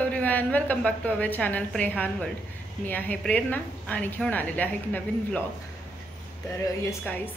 Everyone, welcome back to our channel प्रेहान world. मी आहे प्रेरणा आणि घेऊन आलेले आहे एक नवीन व्लॉग. तर येस गाईज,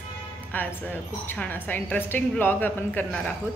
आज खूप छान असा इंटरेस्टिंग व्लॉग आपण करणार आहोत.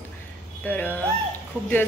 तर खूप दिवस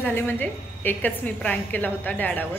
झाले म्हणजे एकच मी प्रँक केला होता डॅडावर.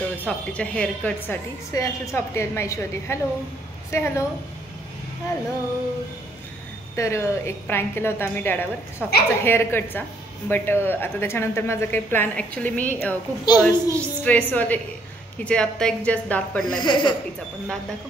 तर सॉफ्टीच्या हेअर कटसाठी असे सॉफ्टी आहेत मायशवाली. हॅलो से हॅलो हॅलो. तर एक प्रँक केला होता मी डॅडावर सॉफ्टीचा हेअर कटचा. बट आता त्याच्यानंतर माझं काही प्लॅन ॲक्च्युली मी खूप स्ट्रेसवाले हिचे आत्ता एक जस्ट दात पडला आहे सॉफ्टीचा. पण दात दाखव,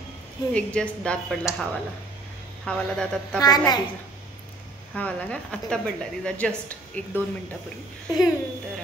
एक जस्ट दात पडला हावाला दात आत्ता पडला तिचा. हावाला का आत्ता पडला तिचा जस्ट 1-2 मिनटापूर्वी. तर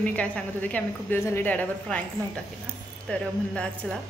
मी काय सांगत होते की आम्ही खूप दिवस झाले डॅडावर प्रँक नव्हता केला. तर म्हणलं चला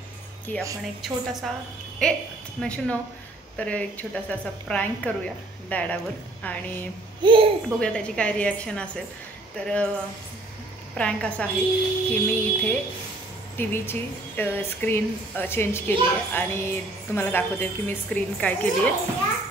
की आपण एक छोटासा एक छोटासा असा प्रँक करूया डॅडावर आणि बघूया त्याची काय रिॲक्शन असेल. तर प्रँक असा आहे की मी इथे टी व्हीची स्क्रीन चेंज केली आहे आणि तुम्हाला दाखवते की मी स्क्रीन काय केली आहे.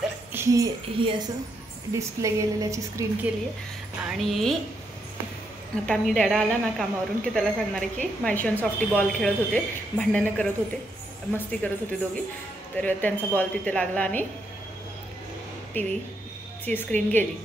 तर ही असं डिस्प्ले गेलेल्याची स्क्रीन केली आहे. आणि आता मी डॅडा आला ना कामावरून की त्याला सांगणार आहे की मायशी आणि सॉफ्टी बॉल खेळत होते, भांडणं करत होते, मस्ती करत होते दोघी. तर त्यांचा बॉल तिथे लागला आणि टी व्हीची स्क्रीन गेली.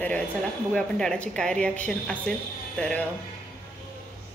तर चला बघूया आपण डॅडाची काय रिॲक्शन असेल. तर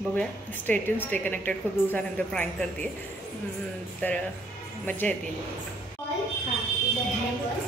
बघूया. Stay connected. खूप दिवसानंतर प्रँक करते तर मजा येते.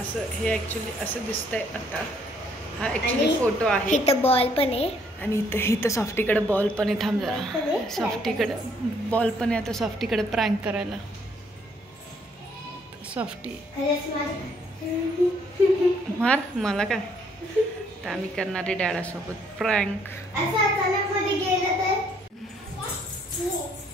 असं हे ॲक्च्युली असं दिसतंय आता. हा ॲक्च्युली फोटो आहे. इथं बॉल पण आहे आणि इथं सॉफ्टीकडे बॉल पण आहे. थांब जरा. सॉफ्टीकडे बॉल पण आहे आता सॉफ्टीकडे प्रँक करायला. सॉफ्टी मार मला काय. तर आम्ही करणार आहे डॅडासोबत प्रँक.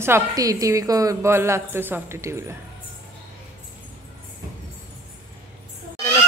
सॉफ्टी टीव्ही को बॉल लागतो. सॉफ्टी टीव्हीला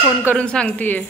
फोन करून सांगतीये.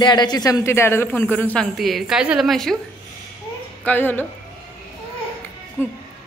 डॅडाची चमती डॅडाला फोन करून सांगतीये. काय झालं मायशू, काय झालं?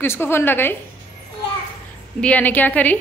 किसको फोन लगाई? दिया ने क्या करी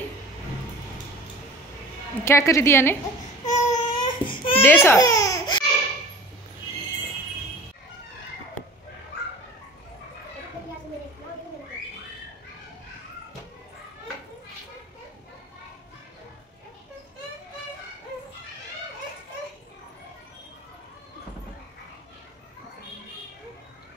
दिया ने? दे सा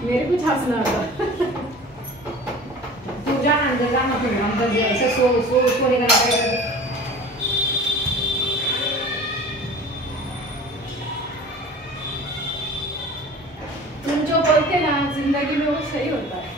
मेरे कुछ हंसना आता. तू जाना अंदर ऐसे सो नहीं करना. तुम जो बोलते ना जिंदगी में वो सही होता है.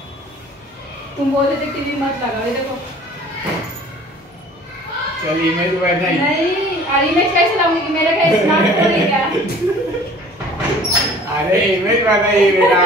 तुम बोले थे टीवी मत लगाओ. देखो चल इमेज नहीं. और इमेज कैसे लाऊंगी कि मेरा क्या स्मार्टफोन है क्या? अरे इमेज बनाइए बेटा,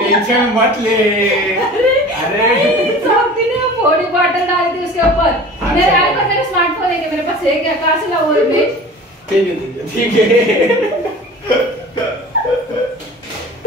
टेंशन मत ले. अरे सॉफ्टी ने थोड़ी बॉटल डाली थी उसके ऊपर. मेरे आईपैड मेरा स्मार्टफोन है कि मेरे पास है क्या? कहाँ से लाऊं इमेज? ठीक है.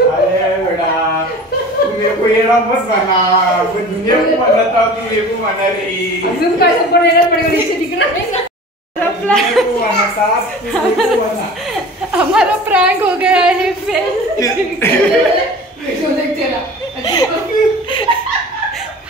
अरे बेटा तू मेरे को ये मत बना. मैं दुनिया को बनाता हूँ, तू मेरे को बना रही. तुम कैसे पढ़ेगा पड़ेगा नीचे दिख रहा है ना. हमारा प्रैंक हो गया है फेल.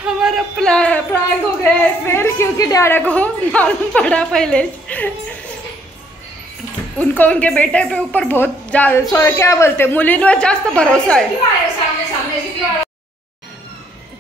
हमारा प्रैंक हो गया है फेल क्योंकि डैडा को मालूम पड़ा पहले. उनको उनके बेटे पे ऊपर बहुत क्या बोलते मुलींवर जास्त भरोसा आहे.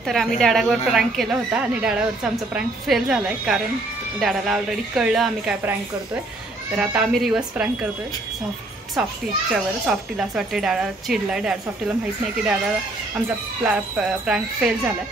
तर आम्ही डॅडावर प्रँक केला होता आणि डॅडावरचा आमचा प्रँक फेल झाला आहे. कारण डॅडाला ऑलरेडी कळलं आम्ही काय प्रँक करतोय. तर आता आम्ही रिव्हर्स प्रँक करतोय सॉफ्टीच्यावर. सॉफ्टीला असं वाटतं डॅडा चिडला आहे. सॉफ्टीला माहीत नाही की डॅडाला आमचा प्रँक फेल झाला आहे.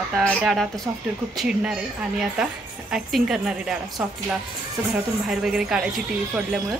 आता डॅडा आता सॉफ्टीवर खूप चिडणार आहे आणि आता ॲक्टिंग करणार आहे डॅडा. सॉफ्टीला असं घरातून बाहेर वगैरे काढायची टी व्ही पडल्यामुळं.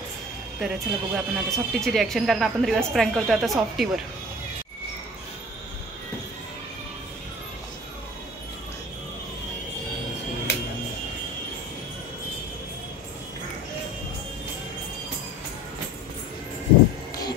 तर चला बघूया आपण आता सॉफ्टीची रिॲक्शन. कारण आपण रिव्हर्स प्रँक करतो आता सॉफ्टीवर.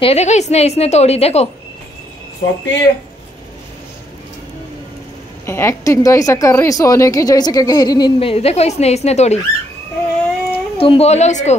ये देखो इसने तोड़ी. देखो सॉफ्टी एक्टिंग तो ऐसा कर रही सोने की जैसे कि गहरी नींद में। देखो इसने तोड़ी। तुम बोलो उसको।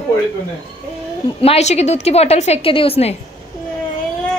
मायशू की दूध की बोतल फेंक के दी उसने।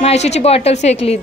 मायशू की बोतल फेंक ली।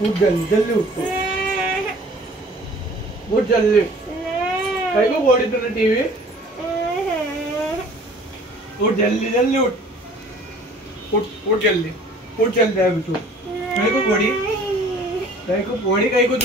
उठ जल्दी जल्दी उठ जल्दी। कहीं को बोली तूने टीवी? उठ जल्दी जल्दी उठ उठ जल्दी अभी तू। कहीं को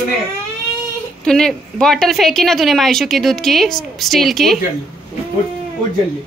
तूने बोतल फेंकी ना तूने मायशू की दूध की स्टील की। उठ जल्दी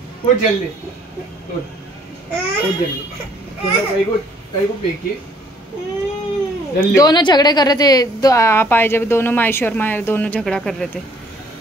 कहीं को फेंकी। दोनों झगड़े कर रहे थे। आप आए जब दोनों मायशू और मायर दोनों झगड़ा कर रहे थे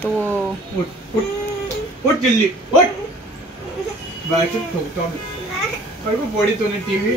तो वो उठ जल्दी उठ। ठोकता हूँ को बोली तूने टीवी।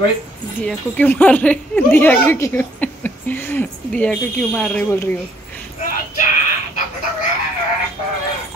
दिया को क्यों मार रहे? दिया को क्यों मार रहे बोल रही हो?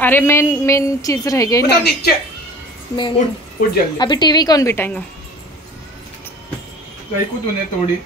अरे मेन चीज रह गई ना। उठ जल्दी। अभी टीवी कौन बिठाएगा? कहीं को तूने तोड़ी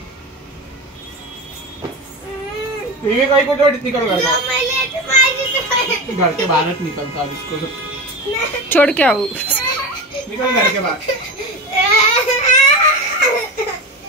टीवी। कहीं को तोड़ी निकल घर के बाहर निकलता इसको तो छोड़ के आओ। निकल घर के बाहर निकलता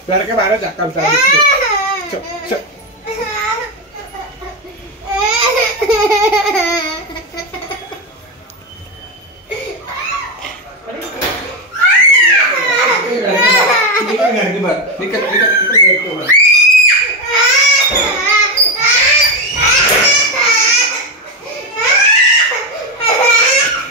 है। घर के बाहर निकल।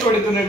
छोड़ी तूने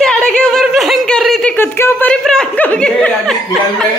डैडा के ऊपर प्रैंक कर रही थी, खुद के ऊपर ही प्रैंक हो गया। अभी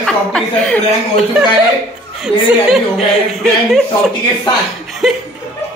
सॉफ्टी के साथ प्रैंक हो चुका है। ये अभी हो गया है प्रैंक सॉफ्टी के साथ।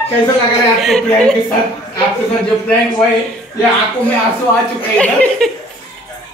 कैसा लग रहा है आपको प्रैंक के साथ? आपके साथ जो प्रैंक हुआ है ये आंखों में आंसू आ चुके हैं इधर।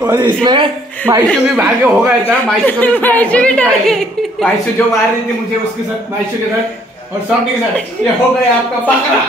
और इसमें मायशू भी भागे हो गया था। मायशू भी डर गई। मायशू जो मार रही थी मुझे उसके साथ, मायशू के साथ और सॉफ्टी के साथ। ये हो गया आपका बकरा।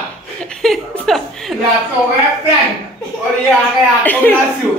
ये आपका हो गया प्रैंक और ये आ गया आपको आंसू।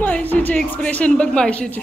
मायशूचे एक्सप्रेशन बघ। मायशूचे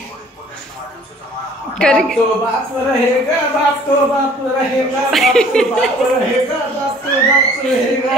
बाप तो बाप रहेगा, बाप तो बाप रहेगा, बाप तो बाप रहेगा, बाप तो बाप रहेगा।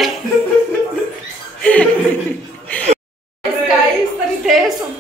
गाइस तर इथे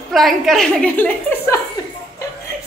प्रैंक करायला गेले।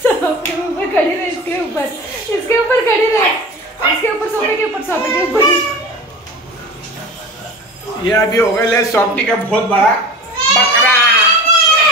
सबके ऊपर खड़ी रहे, इसके ऊपर खड़ी रहे, इसके ऊपर सोफे के ऊपर ये अभी हो गया सॉफ्टी का बहुत बड़ा बकरा।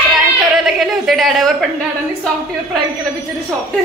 प्रँक करायला गेले होते डॅडावर, पण डॅडाने सॉफ्टीवर प्रँक केला. बिचारी सॉफ्टी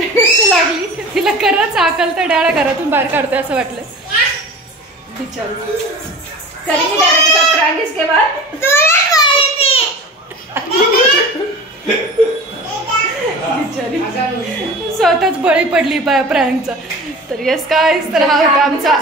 लागली तिला. खरंच आकल तर डॅडा घरातून बाहेर काढतोय असं वाटलं बिचारी. करेंगे डॅडा के साथ प्रँक इसके बाद. बिचारी स्वतःच बळी पडली प्रँकचा. तर यस गाइस, तर हा होता आमचा.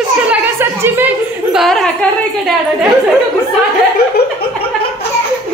उसको लगा सच्ची में बाहर हाकार रहे के डैडा का गुस्सा है.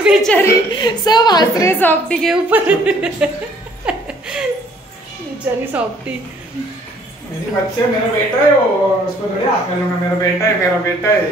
बेचारी सब हंस रहे सॉफ्टी के ऊपर. बेचारी सॉफ्टी. मेरी बच्चे मेरा बेटा है, वो उसको थोड़ी आकर लूंगा. मेरा बेटा है.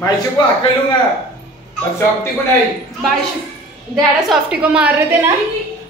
मायशू को आकर लूंगा और सॉफ्टी को नहीं. मायशू डैडा सॉफ्टी को मार रहे थे ना.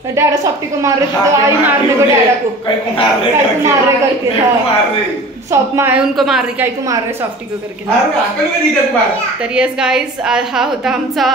डैडा सॉफ्टी को मार रहे थे तो आई मारने को डैडा को. कहीं को मार रहे करके. उनको मार रही, काही को मार रहे सॉफ्टी को करके. तर येस गाईज, हा होता आमचा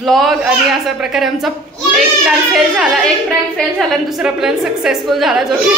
व्लॉग. आणि अशा प्रकारे आमचा एक प्लॅन फेल झाला, एक प्रँक फेल झाला आणि दुसरा प्लॅन सक्सेसफुल झाला, जो की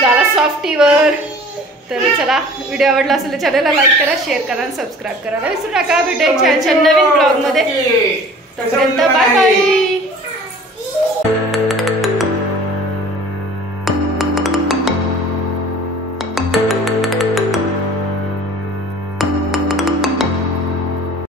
झाला सॉफ्टीवर. तर चला, व्हिडिओ आवडला असेल तर चॅनलला लाईक करा, शेअर करा आणि सबस्क्राईब करायला विसरू नका. भेटूया छान छान नवीन ब्लॉग मध्ये. तोपर्यंत बाय बाय.